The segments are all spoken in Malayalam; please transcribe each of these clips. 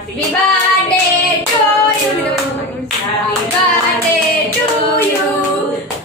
Happy birthday to you. Happy birthday to you.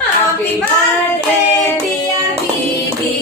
Happy birthday dear baby.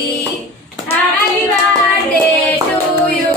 Happy birthday to you.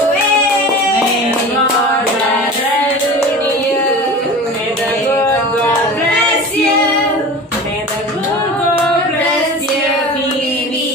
May God bless you. May the good God bless you. May the good God bless you, baby.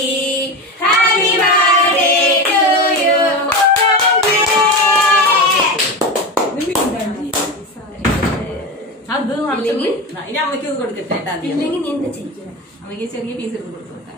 Happy birthday to you. അത് ഇനി അമ്മയ്ക്ക് ഇത് കൊടുക്കട്ടെ. അമ്മയ്ക്ക് ചെറിയ പീസ് എടുത്ത് കൊടുത്തു കൊടുക്കാം.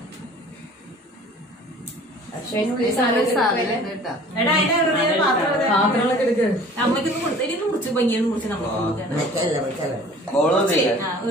പാത്രങ്ങളൊക്കെ എടുക്ക്. അമ്മയ്ക്കൊന്ന് കൊടുത്ത ഇനി മുറിച്ച് ഭംഗിയാണ് മുറിച്ച് നമുക്ക് കൊടുക്കണം.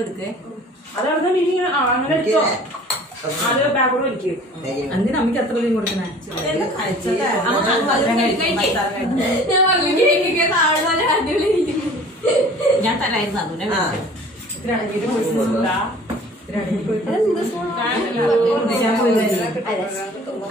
എടുക്കേ എന്തിനാ അമ്മയ്ക്ക് അത്ര പേരും കൊടുക്കണേ? ഞാൻ തരായിരുന്നു അതുകൊണ്ട്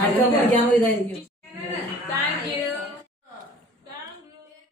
അടുത്ത ഇതായിരിക്കും.